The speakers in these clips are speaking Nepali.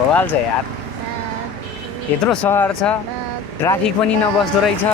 भवाल छ यार। यत्रो सहर छ, ट्राफिक पनि नबस्दो रहेछ,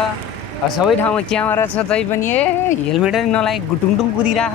सबै ठाउँमा क्यामेरा छ, तै पनि हेलमेटै नलाइ गुटुङटुङ कुदिराख।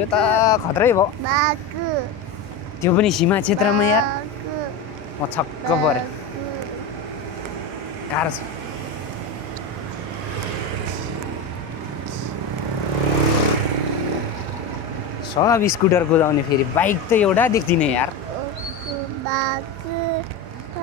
यो त खतरै भयो। त्यो पनि सीमा क्षेत्रमा यार। म छक्क परे। गाह्रो छ। सब स्कुटर कुदाउने, फेरि बाइक त एउटा देख्दिनँ यार।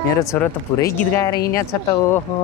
मेरो छोरो त पुरै गीत गाएर हिँड्या छ त। ओहो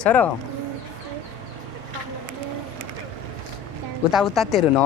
छोरो उता उता तेरो न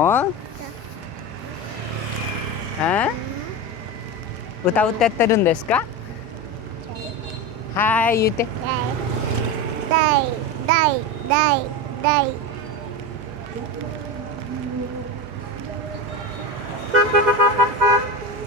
उता उता तेरो देश का हाय युते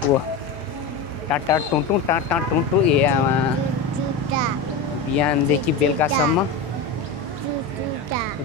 वो टाटा टुटु टाटा टुटु ए आमा बिहानदेखि बेलुकासम्म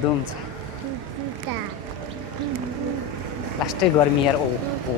दुम्छ। लास्टै गर्मी यार। ओहो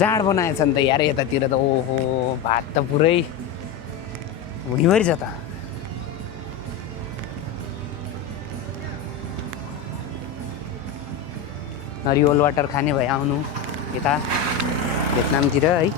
जाँड बनाएछ नि त यार यतातिर त। ओहो भात त पुरै भुइँभरि छ त। नरिवल वाटर खाने भए आउनु यता भियतनामतिर है।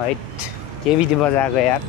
हैट के बिति बजाएको यार।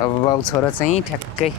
अब बाउ छोरो चाहिँ ठ्याक्कै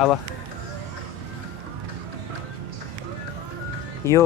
अब यो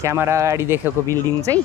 क्यामेरा अगाडि देखेको बिल्डिङ चाहिँ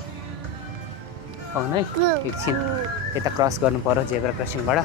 आउनु है एकछिन यता क्रस गर्नु पर्यो जेब्रा क्रसिङबाट।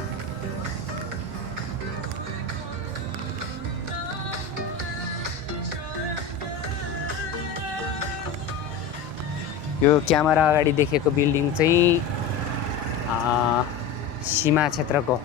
यो क्यामेरा अगाडि देखेको बिल्डिङ चाहिँ सीमा क्षेत्रको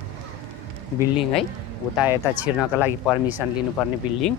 बिल्डिङ है। उता यता छिर्नको लागि पर्मिसन लिनुपर्ने बिल्डिङ।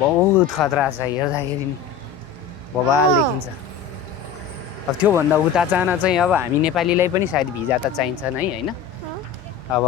बहुत खतरा छ, हेर्दाखेरि नि बवाल देखिन्छ। अब त्योभन्दा उता जान चाहिँ अब हामी नेपालीलाई पनि सायद भिजा त चाहिन्छ नै होइन। अब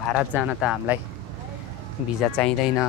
भारत जान त हामीलाई भिजा चाहिँदैन,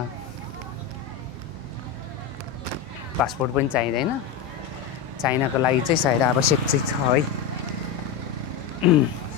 पासपोर्ट पनि चाहिँदैन। चाइनाको लागि चाहिँ सायद आवश्यक चाहिँ छ है।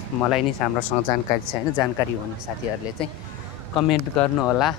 मलाई नि राम्रोसँग जानकारी छैन। जानकारी हुने साथीहरूले चाहिँ कमेन्ट गर्नु होला।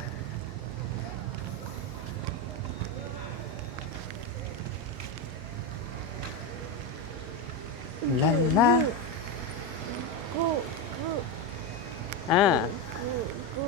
लल्ला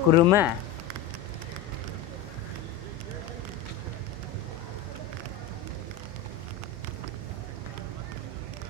कुरुमा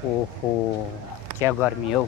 ओहो क्या गर्मी हौ।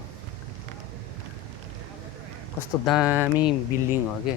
कस्तो दामी बिल्डिङ हो के।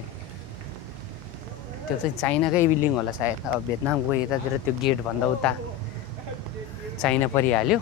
त्यो चाहिँ चाइनाकै बिल्डिङ होला सायद। अब भियतनामको यतातिर त्यो गेटभन्दा उता चाइना परिहाल्यो,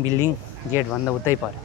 बिल्डिङ गेटभन्दा उतै पर्यो।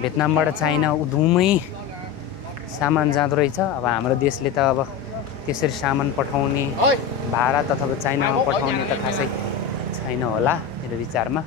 भियतनामबाट चाइना उधुमै सामान जाँदो रहेछ। अब हाम्रो देशले त अब त्यसरी सामान पठाउने, भारत अथवा चाइनामा पठाउने त खासै छैन होला मेरो विचारमा।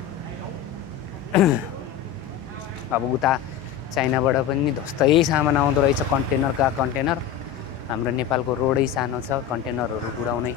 अब उता चाइनाबाट पनि ध्वस्तै सामान आउँदो रहेछ, कन्टेनरका कन्टेनर। हाम्रो नेपालको रोडै सानो छ, कन्टेनरहरू पुर्याउनै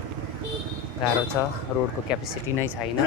गाह्रो छ, रोडको क्यापेसिटी नै छैन।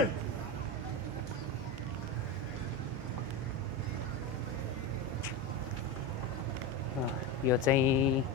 यो चाहिँ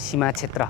सीमा क्षेत्र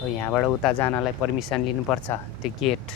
हो। यहाँबाट उता जानलाई पर्मिसन लिनुपर्छ। त्यो गेट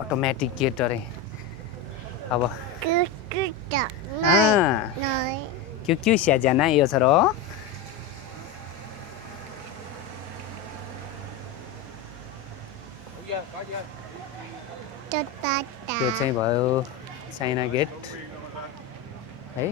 अटोमेटिक गेट अरे। अब क्यों स्याजाना यो छोरो त्यो चाहिँ भयो चाइना गेट है।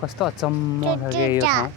कस्तो अचम्म छ के यो ठाउँ।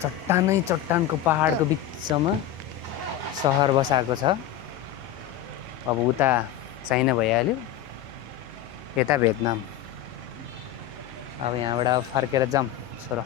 चट्टानै चट्टानको पहाडको बिचमा सहर बसाएको छ। अब उता चाइना भइहाल्यो, यता भियतनाम। अब यहाँबाट फर्केर जाऊँ छोरो।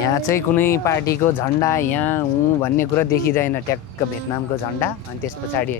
यहाँ चाहिँ कुनै पार्टीको झन्डा यहाँ भन्ने कुरा देखिँदैन, ट्याक्क भियतनामको झन्डा। अनि त्यस पछाडि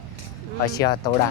हसिया हथौडा।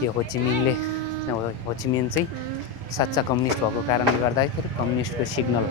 यो होचिमिन चाहिँ सच्चा कम्युनिस्ट भएको कारणले गर्दाखेरि कम्युनिस्टको सिग्नल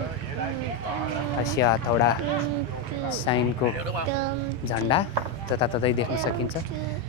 हसिया हथौडा साइनको झन्डा जताततै देख्न सकिन्छ।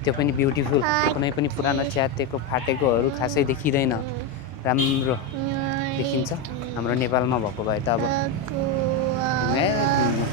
त्यो पनि ब्युटिफुल, कुनै पनि पुरानो च्यातेको फाटेकोहरू खासै देखिँदैन, राम्रो देखिन्छ। हाम्रो नेपालमा भएको भए त अब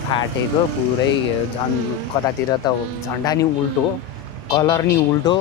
फाटेको पुरै कतातिर त झन्डा नि उल्टो, कलर नि उल्टो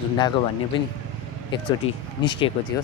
झुन्डाको भन्ने पनि एकचोटि निस्किएको थियो,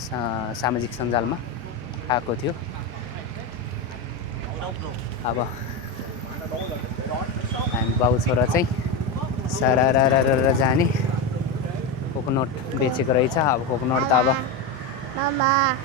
सामाजिक सञ्जालमा आएको थियो। अब हामी बाउ छोरा चाहिँ सररररर जाने। कोकोनट बेचेको रहेछ। अब कोकोनट त अब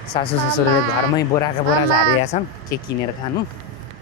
सासू ससुरले घरमै बोराका बोरा झारिरहेका छन् के किनेर खानु।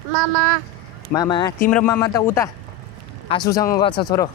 मामा तिम्रो मामा त उता आँसुसँग गछ छोरो।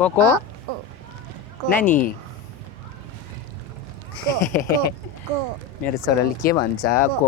कोको नानी मेरो छोराले के भन्छ? को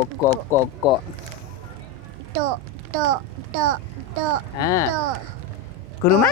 कुरुमा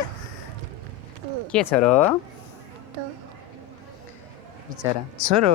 के छोरो? बिचरा छोरो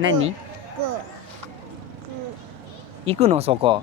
नानी इकु नसोको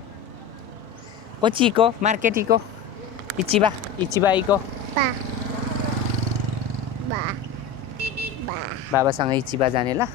कोचिको मार्केटिको इचिबा इको बाबासँग इचिबा जाने ल।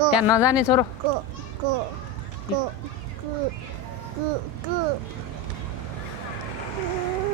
त्यहाँ नजाने छोरो।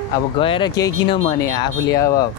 अब गएर केही किनौँ भने आफूले अब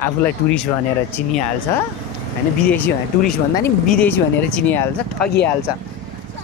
आफूलाई टुरिस्ट भनेर चिनिहाल्छ होइन, विदेशी भनेर टुरिस्ट भन्दा नि विदेशी भनेर चिनिहाल्छ, ठगिहाल्छ।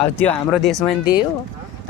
अब त्यो हाम्रो देशमा पनि त्यही हो,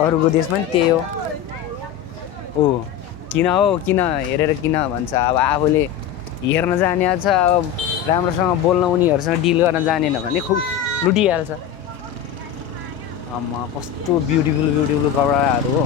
अरूको देशमा पनि त्यही हो। किन हेरेर किन भन्छ। अब आफूले हेर्न जाने छ, अब राम्रोसँग बोल्न उनीहरूसँग डिल गर्न जानेन भने खुब लुटिहाल्छ। कस्तो ब्युटिफुल कपडाहरू हो।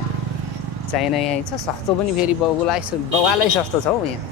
चाइना यहीँ छ, सस्तो पनि फेरि बवालै सस्तो छ हौ यहाँ।